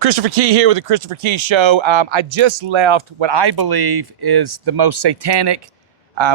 Christopher Key here with the Christopher Key Show. I just left what I believe is the most satanic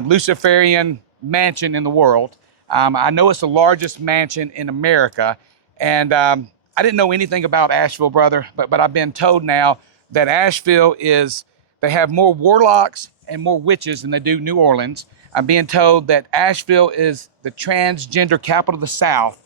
Luciferian mansion in the world. I know it's the largest mansion in America, and I didn't know anything about Asheville, brother, but I've been told now that Asheville they have more warlocks and more witches than they do New Orleans. I'm being told that Asheville is the transgender capital of the South.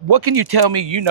What can you tell me,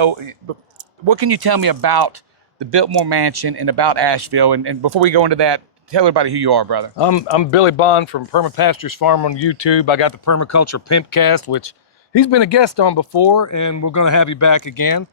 what can you tell me about the Biltmore Mansion and about Asheville? And before we go into that, tell everybody who you are, brother. I'm Billy Bond from Permapastures Farm on YouTube. I got the Permaculture Pimpcast, which he's been a guest on before, and we're going to have you back again.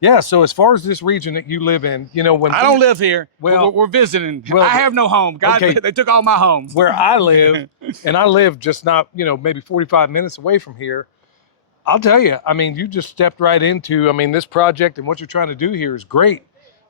Yeah, so as far as this region that you live in, when I don't live here. Well, we're visiting. Well, I have no home. God, okay. They took all my homes. Where I live, and I live just not, maybe 45 minutes away from here. I'll tell you, you just stepped right into, this project and what you're trying to do here is great.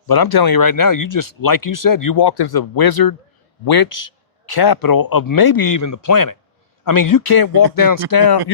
But I'm telling you right now, you just, like you said, you walked into the wizard, witch, capital of maybe even the planet. You can't walk downtown,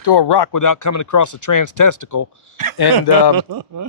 throw a rock without coming across a trans testicle, and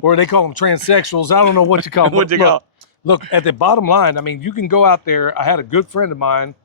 or they call them transsexuals. I don't know what you call them. Look, at the bottom line, you can go out there. I had a good friend of mine,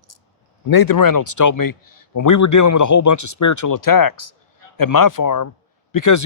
Nathan Reynolds, told me when we were dealing with a whole bunch of spiritual attacks at my farm, because,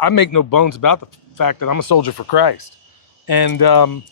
I make no bones about the fact that I'm a soldier for Christ. And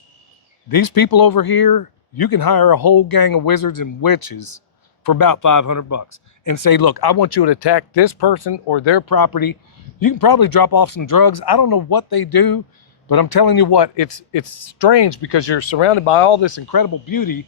these people over here, you can hire a whole gang of wizards and witches for about $500 and say, look, I want you to attack this person or their property. You can probably drop off some drugs. I don't know what they do, but I'm telling you what, it's strange because you're surrounded by all this incredible beauty,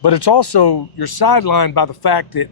but it's also, you're sidelined by the fact that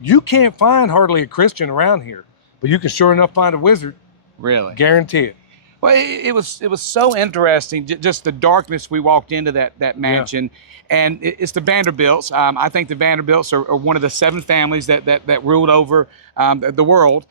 you can't find hardly a Christian around here, but you can sure enough find a wizard. Really? Guarantee it. Well, it was so interesting, just the darkness we walked into that mansion. Yeah. And it's the Vanderbilts. I think the Vanderbilts are one of the 7 families that ruled over the world.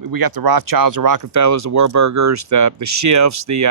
We got the Rothschilds, the Rockefellers, the Warburgers, the Schiffs, the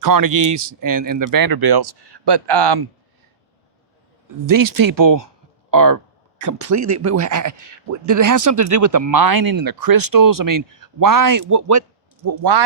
Carnegies, and the Vanderbilts. But these people are completely, did it have something to do with the mining and the crystals? Why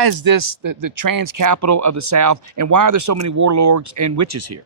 is this the trans capital of the South, and why are there so many warlords and witches here?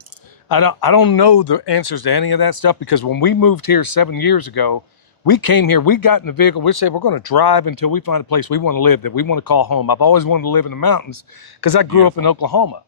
I don't know the answers to any of that stuff, because when we moved here 7 years ago, we came here, we got in the vehicle, we said we're going to drive until we find a place we want to live, that we want to call home. I've always wanted to live in the mountains because I grew up in Oklahoma.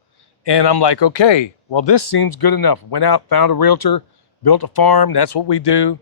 And I'm like, okay, well, this seems good enough. Went out, found a realtor, built a farm. That's what we do.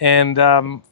And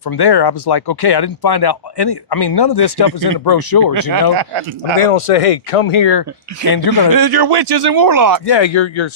from there, I was like, okay, I didn't find out none of this stuff is in the brochures, No. They don't say, hey, come here and you're going to. You're witches and warlocks. Yeah, you're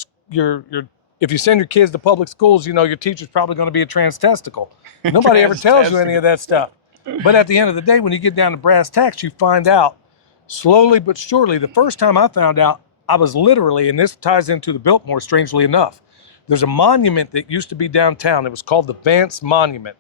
if you send your kids to public schools, your teacher's probably going to be a trans testicle. Nobody ever tells you any of that stuff. But at the end of the day, when you get down to brass tacks, you find out slowly but surely. The first time I found out, I was literally, and this ties into the Biltmore, strangely enough. There's a monument that used to be downtown. It was called the Vance Monument,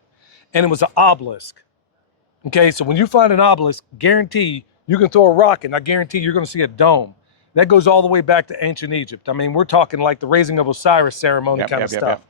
and it was an obelisk. Okay, so when you find an obelisk, guarantee you can throw a rock, and I guarantee you're going to see a dome. That goes all the way back to ancient Egypt. We're talking like the raising of Osiris ceremony kind of stuff.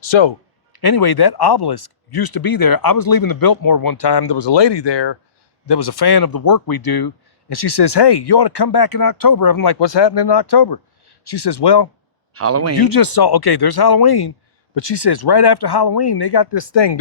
So anyway, that obelisk used to be there. I was leaving the Biltmore one time. There was a lady there that was a fan of the work we do, and she says, hey, you ought to come back in October. I'm like, what's happening in October? She says, well, Halloween. You just saw, okay, there's Halloween, but she says right after Halloween, they got this thing.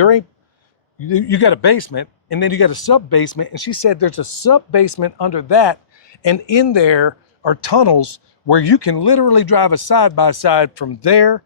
You got a basement, and then you got a sub-basement, and she said there's a sub-basement under that, and in there are tunnels where you can literally drive a side-by-side from there,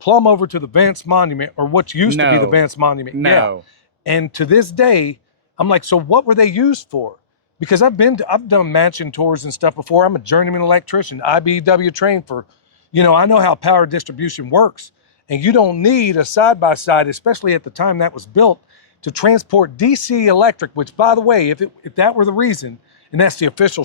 plumb over to the Vance Monument, or what used to be the Vance Monument. No. Yeah. And to this day, I'm like, so what were they used for? Because I've done mansion tours and stuff before. I'm a journeyman electrician, IBEW trained for, I know how power distribution works. And you don't need a side-by-side, especially at the time that was built, to transport DC electric, which, by the way, if that were the reason, and that's the official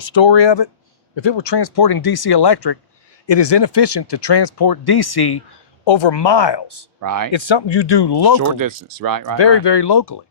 story of it, if it were transporting DC electric, it is inefficient to transport DC over miles. Right. It's something you do locally. Short distance, right. Very, very locally.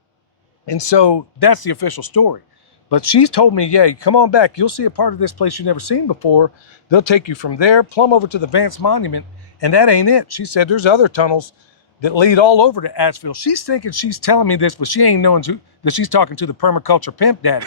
And so that's the official story. But she's told me, yeah, come on back. You'll see a part of this place you've never seen before. They'll take you from there, plumb over to the Vance Monument, and that ain't it. She said there's other tunnels that lead all over to Asheville. She's thinking she's telling me this, but she ain't knowing that she's talking to the permaculture pimp daddy.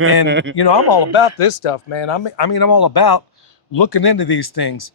And, you know, I'm all about this stuff, man. I mean, I'm all about looking into these things,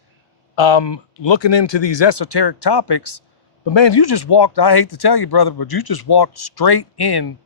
looking into these esoteric topics. But man, you just walked, I hate to tell you, brother, but you just walked straight in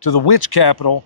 to the witch capital,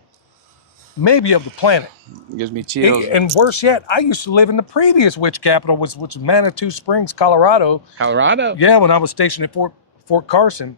maybe of the planet. It gives me chills. And worse yet, I used to live in the previous witch capital, which was Manitou Springs, Colorado. Colorado? Yeah, when I was stationed at Fort Carson.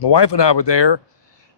My wife and I were there,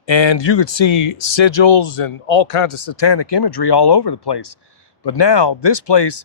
and you could see sigils and all kinds of satanic imagery all over the place. But now, this place,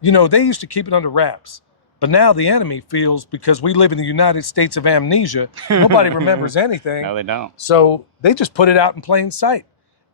you know, they used to keep it under wraps. But now the enemy feels, because we live in the United States of amnesia, nobody remembers anything. No, they don't. So they just put it out in plain sight.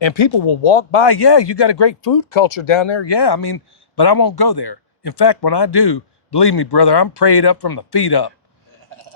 And people will walk by, yeah, you got a great food culture down there. Yeah, I mean, but I won't go there. In fact, when I do, believe me, brother, I'm prayed up from the feet up.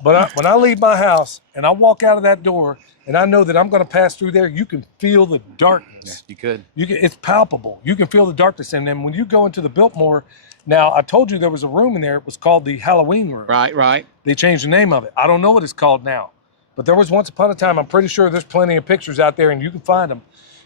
But when I leave my house and I walk out of that door and I know that I'm going to pass through there, you can feel the darkness. Yeah, you could. It's palpable. You can feel the darkness. And then when you go into the Biltmore, now I told you there was a room in there. It was called the Halloween room. Right, right. They changed the name of it. I don't know what it's called now. But there was once upon a time, I'm pretty sure there's plenty of pictures out there and you can find them.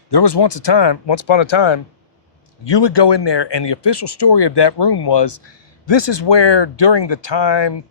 There was once upon a time, you would go in there and the official story of that room was, this is where during the time,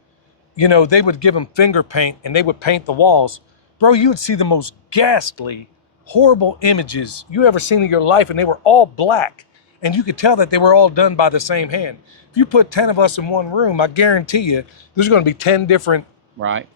you know, they would give them finger paint and they would paint the walls. Bro, you would see the most ghastly, horrible images you ever seen in your life, and they were all black. And you could tell that they were all done by the same hand. If you put 10 of us in one room, I guarantee you, there's gonna be 10 different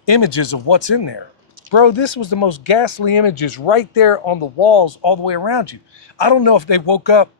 images of what's in there. Bro, this was the most ghastly images right there on the walls all the way around you. I don't know if they woke up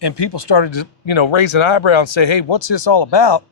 and people started to, you know, raise an eyebrow and say, hey, what's this all about?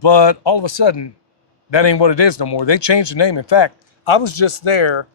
But all of a sudden, that ain't what it is no more. They changed the name. In fact, I was just there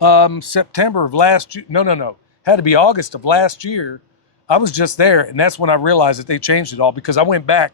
September of last year. No. Had to be August of last year. I was just there, and that's when I realized that they changed it all, because I went back,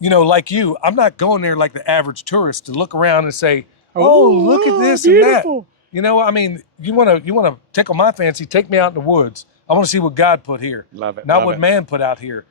you know, like you, I'm not going there like the average tourist to look around and say, oh, look at this beautiful. And that. You know, I mean, you want to tickle my fancy, take me out in the woods. I want to see what God put here. Love it. Not what man put out here.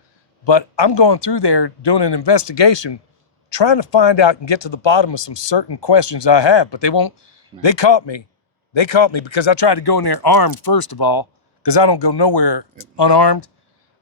But I'm going through there doing an investigation, trying to find out and get to the bottom of some certain questions I have, but they won't. They caught me. They caught me because I tried to go in there armed, first of all, because I don't go nowhere unarmed.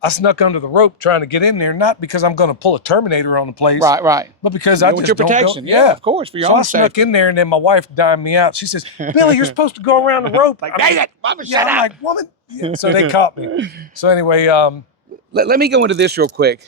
I snuck under the rope trying to get in there, not because I'm going to pull a Terminator on the place. Right. But because I just your don't protection. go. Yeah, of course, for your own safety. So I snuck in there, and then my wife dimed me out. She says, Billy, you're supposed to go around the rope. Like, dang it, Mama, shut up. I'm like, woman. Yeah, so they caught me. So anyway. Let me go into this real quick,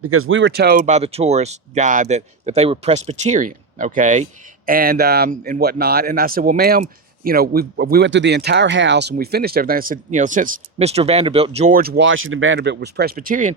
because we were told by the tourist guide that they were Presbyterian, okay, and whatnot. And I said, well, ma'am, you know, we went through the entire house and we finished everything. I said, you know, since Mr. Vanderbilt, George Washington Vanderbilt, was Presbyterian,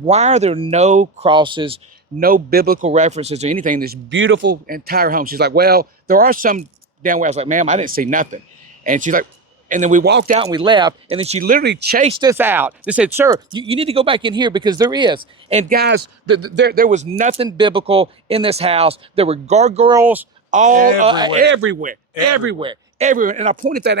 why are there no crosses, no biblical references or anything in this beautiful entire home? She's like, well, there are some down where. I was like, ma'am, I didn't see nothing. And she's like, and then we walked out and we left, and then she literally chased us out. They said, sir, you need to go back in here because there is. And guys, there was nothing biblical in this house. There were gargoyles all everywhere. And I pointed that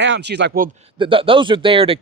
out, and she's like, well, those are there to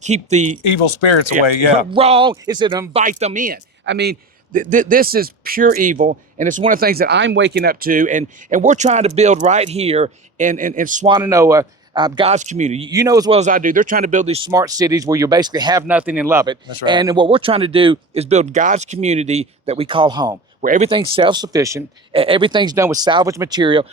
keep the evil spirits away, yeah. Wrong. It said invite them in. I mean, this is pure evil, and it's one of the things that I'm waking up to, and we're trying to build right here in Swannanoa, God's community. You know as well as I do, they're trying to build these smart cities where you basically have nothing and love it. That's right. And what we're trying to do is build God's community that we call home, where everything's self-sufficient, everything's done with salvage material.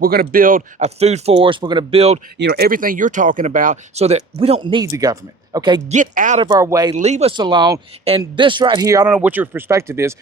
We're going to build a food forest. We're going to build, you know, everything you're talking about, so that we don't need the government. Okay, get out of our way, leave us alone. And this right here, I don't know what your perspective is.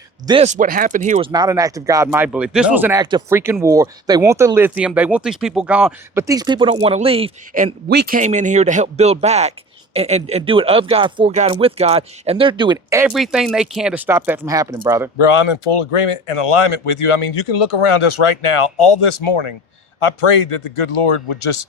What happened here was not an act of God, in my belief. This was an act of freaking war. They want the lithium. They want these people gone, but these people don't want to leave. And we came in here to help build back and do it of God, for God, and with God. And they're doing everything they can to stop that from happening, brother. Bro, I'm in full agreement and alignment with you. I mean, you can look around us right now. All this morning, I prayed that the good Lord would just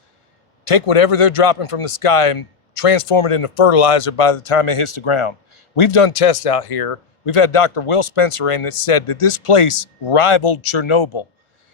take whatever they're dropping from the sky and transform it into fertilizer by the time it hits the ground. We've done tests out here. We've had Dr. Will Spencer in that said that this place rivaled Chernobyl.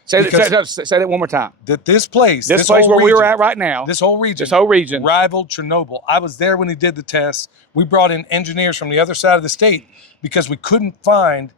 Say that one more time. That this place where we were at right now, this whole region rivaled Chernobyl. I was there when he did the tests. We brought in engineers from the other side of the state because we couldn't find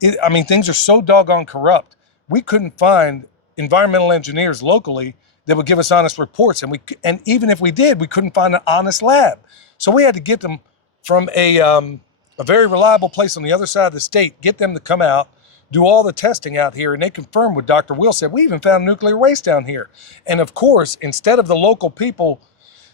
it. I mean, things are so doggone corrupt. We couldn't find environmental engineers locally, that would give us honest reports. And even if we did, we couldn't find an honest lab. So we had to get them from a very reliable place on the other side of the state, get them to come out, do all the testing out here, and they confirmed what Dr. Will said. We even found nuclear waste down here. And of course, instead of the local people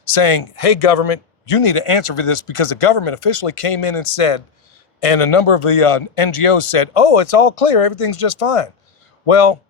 saying, hey, government, you need to answer for this, because the government officially came in and said, and a number of the NGOs said, oh, it's all clear, everything's just fine. Well,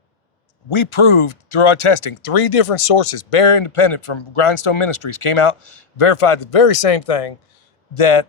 we proved through our testing, 3 different sources, Bear Independent from Grindstone Ministries came out, verified the very same thing, that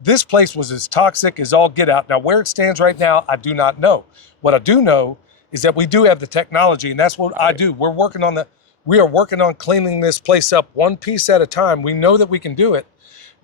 this place was as toxic as all get out. Now, where it stands right now, I do not know. What I do know is that we do have the technology, and that's what I do. We are working on cleaning this place up one piece at a time. We know that we can do it,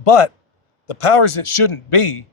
but the powers that shouldn't be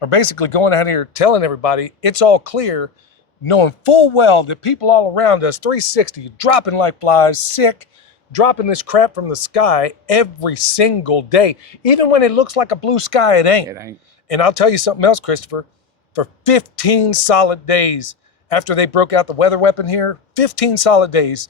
are basically going out here telling everybody it's all clear, knowing full well that people all around us, 360, dropping like flies, sick, dropping this crap from the sky every single day. Even when it looks like a blue sky, it ain't. It ain't. And I'll tell you something else, Christopher. For 15 solid days after they broke out the weather weapon here, 15 solid days,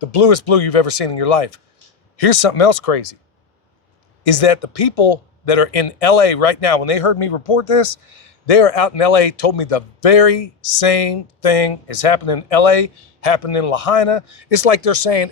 the bluest blue you've ever seen in your life. Here's something else crazy, is that the people that are in LA right now, when they heard me report this, they are out in LA, told me the very same thing is happening in LA, happening in Lahaina. It's like they're saying,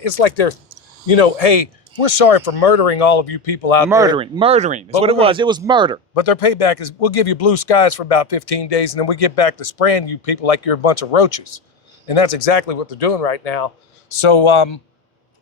you know, hey, we're sorry for murdering all of you people out there. Murdering. That's what it was. It was murder. But their payback is, we'll give you blue skies for about 15 days, and then we get back to spraying you people like you're a bunch of roaches. And that's exactly what they're doing right now. So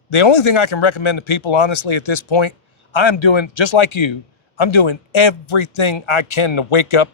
the only thing I can recommend to people, honestly, at this point, I'm doing, just like you, I'm doing everything I can to wake up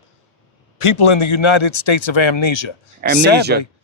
people in the United States of amnesia.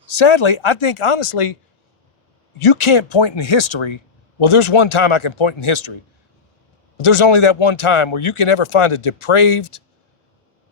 Sadly, I think, honestly, you can't point in history. Well, there's one time I can point in history, but there's only that one time where you can ever find a depraved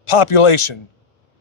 population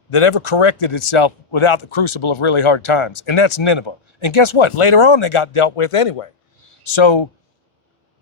that ever corrected itself without the crucible of really hard times, and that's Nineveh. And guess what? Later on, they got dealt with anyway. So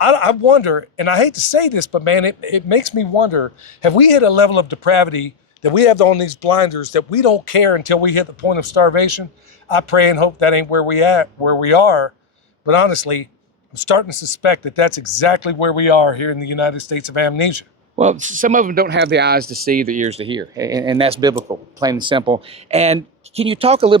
I wonder, and I hate to say this, but man, it makes me wonder, have we hit a level of depravity that we have on these blinders that we don't care until we hit the point of starvation? I pray and hope that ain't where we are. But honestly, I'm starting to suspect that that's exactly where we are here in the United States of amnesia. Well, some of them don't have the eyes to see, the ears to hear, and that's biblical, plain and simple. And can you talk a little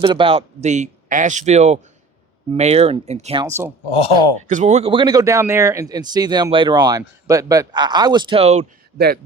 bit about the Asheville mayor and council? Oh, because we're going to go down there and see them later on. But I was told that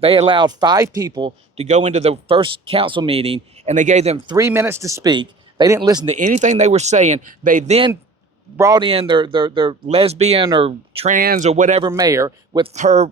they allowed 5 people to go into the first council meeting, and they gave them 3 minutes to speak. They didn't listen to anything they were saying. They then brought in their lesbian or trans or whatever mayor with her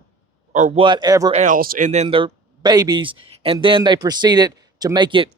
or whatever else, and then their babies, and then they proceeded to make it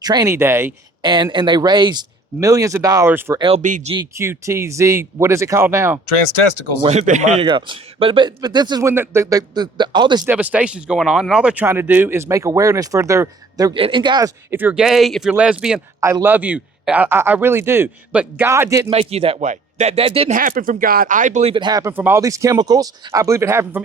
tranny day, and they raised millions of dollars for LBGQTZ. What is it called now? Trans testicles. Well, there you go. But this is when the all this devastation is going on, and all they're trying to do is make awareness for their. And guys, if you're gay, if you're lesbian, I love you. I really do. But God didn't make you that way. That didn't happen from God. I believe it happened from all these chemicals. I believe it happened from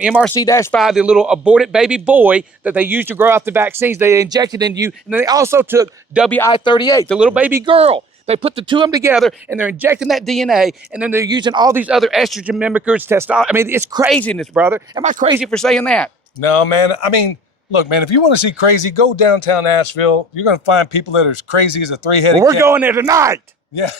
MRC-5, the little aborted baby boy that they used to grow out the vaccines. They injected into you. And they also took WI-38, the little baby girl. They put the 2 of them together, and they're injecting that DNA, and then they're using all these other estrogen mimickers, testosterone. I mean, it's craziness, brother. Am I crazy for saying that? No, man. I mean, look, man, if you want to see crazy, go downtown Asheville. You're going to find people that are as crazy as a 3-headed Well, we're cat. going there tonight. Yeah.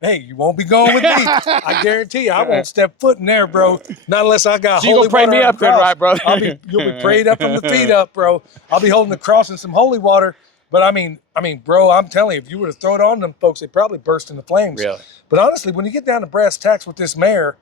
Hey, you won't be going with me. I guarantee you, I won't step foot in there, bro. Not unless I got So you holy gonna pray water me on up the then, cross. right, brother? You'll be prayed up from the feet up, bro. I'll be holding the cross and some holy water. But I mean, bro, I'm telling you, if you were to throw it on them folks, they'd probably burst into flames. Really? But honestly, when you get down to brass tacks with this mayor,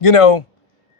you know,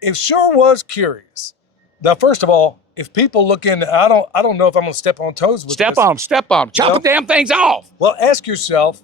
it sure was curious. Now, first of all, if people look into, I don't know if I'm gonna step on toes with this. Step on them. Chop the damn things off. Well, ask yourself,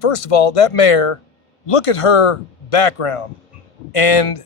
first of all, that mayor, look at her background and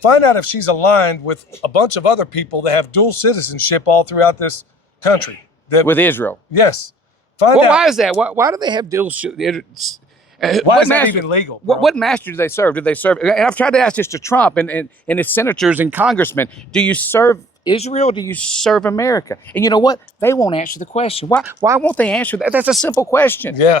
find out if she's aligned with a bunch of other people that have dual citizenship all throughout this country. With Israel. Yes. Find out. Why is that? Why do they have dual? Why is that even legal? Bro? What master do they serve? And I've tried to ask this to Trump and his senators and congressmen. Do you serve Israel? Or do you serve America? And you know what? They won't answer the question. Why won't they answer that? That's a simple question. Yeah.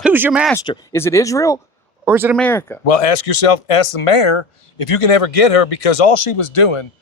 Who's your master? Is it Israel or is it America? Well, ask the mayor if you can ever get her, because all she was doing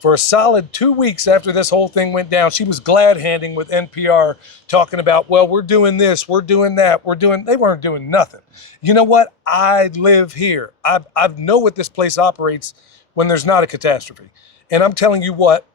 for a solid 2 weeks after this whole thing went down, she was glad-handing with NPR, talking about, well, we're doing this, we're doing that, they weren't doing nothing. You know what? I live here. I know what this place operates when there's not a catastrophe. And I'm telling you what,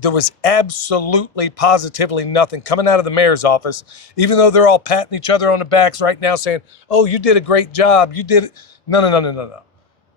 there was absolutely, positively nothing coming out of the mayor's office, even though they're all patting each other on the backs right now saying, oh, you did a great job, you did it. No.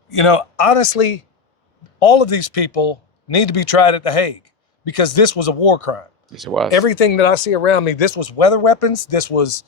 You know, honestly, all of these people need to be tried at The Hague, because this was a war crime. Yes, it was. Everything that I see around me, this was weather weapons. This was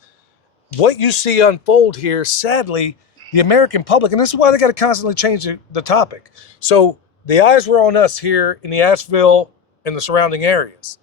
what you see unfold here. Sadly, the American public, and this is why they got to constantly change the topic. So the eyes were on us here in the Asheville and the surrounding areas.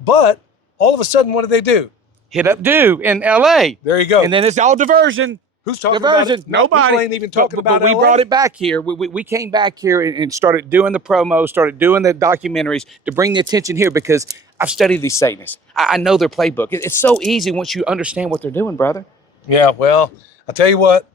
But all of a sudden, what did they do? Hit up Dew in LA. There you go. And then it's all diversion. Who's talking Diversion. about it? Nobody. People ain't even talking about But we LA. brought it back here. We came back here and started doing the promos, started doing the documentaries to bring the attention here, because I've studied these Satanists. I know their playbook. It's so easy once you understand what they're doing, brother. Yeah, well, I'll tell you what,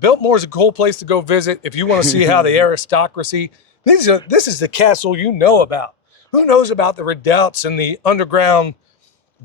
Biltmore's a cool place to go visit if you want to see how the aristocracy, this is the castle you know about. Who knows about the redoubts and the underground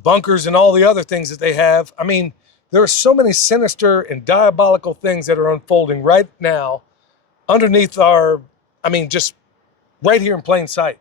bunkers and all the other things that they have? I mean, there are so many sinister and diabolical things that are unfolding right now underneath just right here in plain sight.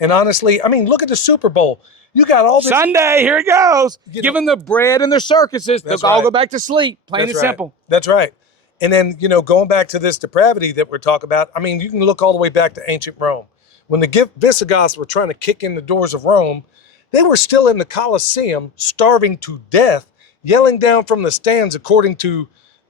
And honestly, I mean, look at the Super Bowl. You got all this. Sunday, here it goes. Give them the bread and their circuses. They'll all go back to sleep, plain and simple. That's right. And then, going back to this depravity that we're talking about, I mean, you can look all the way back to ancient Rome. When the Visigoths were trying to kick in the doors of Rome, they were still in the Colosseum, starving to death, yelling down from the stands, according to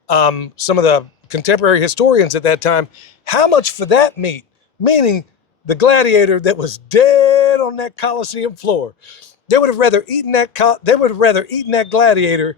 some of the contemporary historians at that time, how much for that meat? Meaning the gladiator that was dead on that Colosseum floor. They would have rather eaten that gladiator,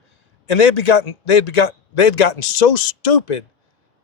and they had gotten so stupid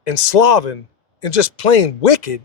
and sloven and just plain wicked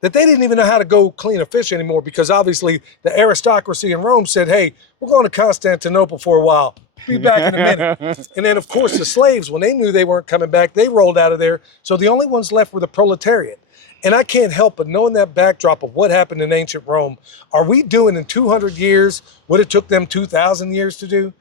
that they didn't even know how to go clean a fish anymore, because obviously the aristocracy in Rome said, hey, we're going to Constantinople for a while. Be back in a minute. And then, of course, the slaves, when they knew they weren't coming back, they rolled out of there. So the only ones left were the proletariat. And I can't help but knowing that backdrop of what happened in ancient Rome, are we doing in 200 years what it took them 2,000 years to do?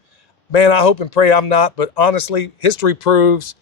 Man, I hope and pray I'm not. But honestly, history proves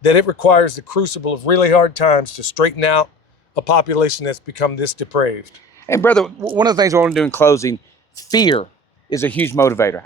that it requires the crucible of really hard times to straighten out a population that's become this depraved. And brother, one of the things I want to do in closing, fear is a huge motivator.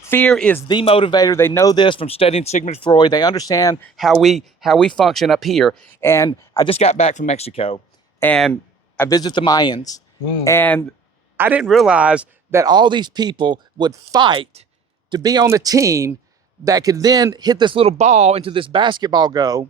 Fear is the motivator. They know this from studying Sigmund Freud. They understand how we function up here. And I just got back from Mexico, and I visited the Mayans, and I didn't realize that all these people would fight to be on the team that could then hit this little ball into this basketball goal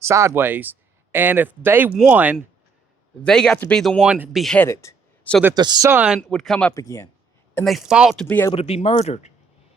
sideways. And if they won, they got to be the one beheaded so that the sun would come up again. And they fought to be able to be murdered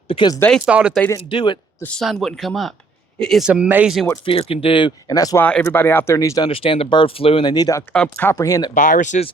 because they thought if they didn't do it, the sun wouldn't come up. It's amazing what fear can do. And that's why everybody out there needs to understand the bird flu, and they need to comprehend that viruses,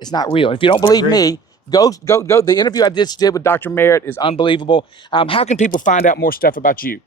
it's not real. And if you don't believe me, go. The interview I just did with Dr. Merritt is unbelievable. How can people find out more stuff about you?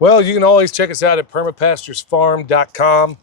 Well, you can always check us out at PermapasturesFarm.com.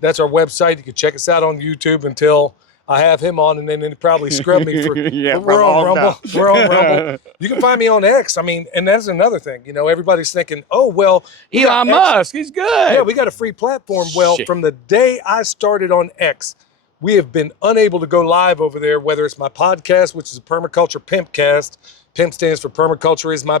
That's our website. You can check us out on YouTube until I have him on, and then he'll probably scrub me for. Yeah, we're on Rumble. We're on Rumble. You can find me on X. I mean, and that's another thing. Everybody's thinking, oh well, Elon Musk, he's good. Yeah, we got a free platform. Well, from the day I started on X, we have been unable to go live over there. Whether it's my podcast, which is a Permaculture Pimpcast. Pimp stands for Permaculture is my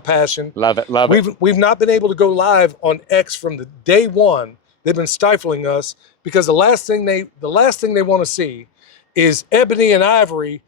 passion. Love it, love it. We've not been able to go live on X from the day one. They've been stifling us because the last thing they want to see is Ebony and Ivory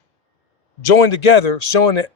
joined together, showing that,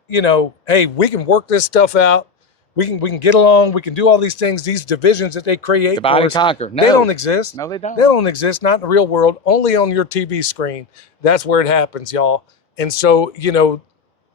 hey, we can work this stuff out. We can get along. We can do all these things. These divisions that they create, divide and conquer. No. They don't exist. No, they don't. They don't exist. Not in the real world. Only on your TV screen. That's where it happens, y'all. And so,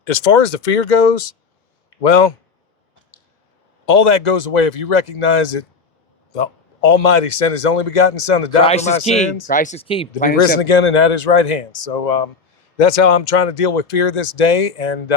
as far as the fear goes, well, all that goes away if you recognize that the Almighty sent His only begotten Son to die for my sins. Christ is key. To be risen again and at His right hand. So that's how I'm trying to deal with fear this day. And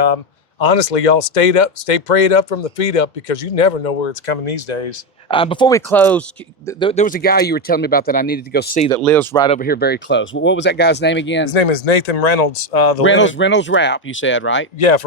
honestly, y'all stay prayed up from the feet up, because you never know where it's coming these days. Before we close, there was a guy you were telling me about that I needed to go see that lives right over here very close. What was that guy's name again? His name is Nathan Reynolds. Reynolds Rap, you said, right? Yeah,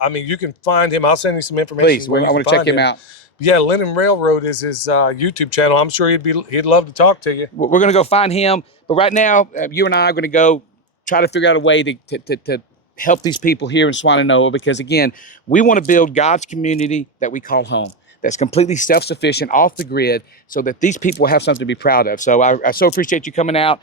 I mean, you can find him. I'll send you some information. Please, I want to check him out. Yeah, Lennon Railroad is his YouTube channel. I'm sure he'd love to talk to you. We're going to go find him. But right now, you and I are going to go try to figure out a way to help these people here in Swannanoa, because, again, we want to build God's community that we call home, that's completely self-sufficient, off the grid, so that these people have something to be proud of. So I so appreciate you coming out.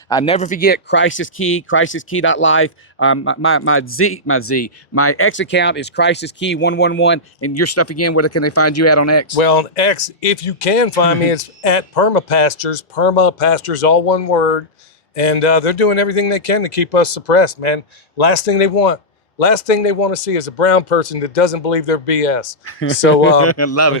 I never forget Christ is Key, ChristIsKey.life. My X account is ChristIsKey111. And your stuff again, where can they find you at on X? Well, on X, if you can find me, it's at Permapastures, all one word. And they're doing everything they can to keep us suppressed, man. Last thing they want to see is a brown person that doesn't believe their BS. So, love it,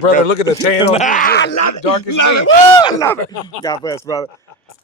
brother. Look at the tan on you. I love it. Dark as me. I love it. God bless, brother.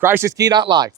ChristIsKey.life.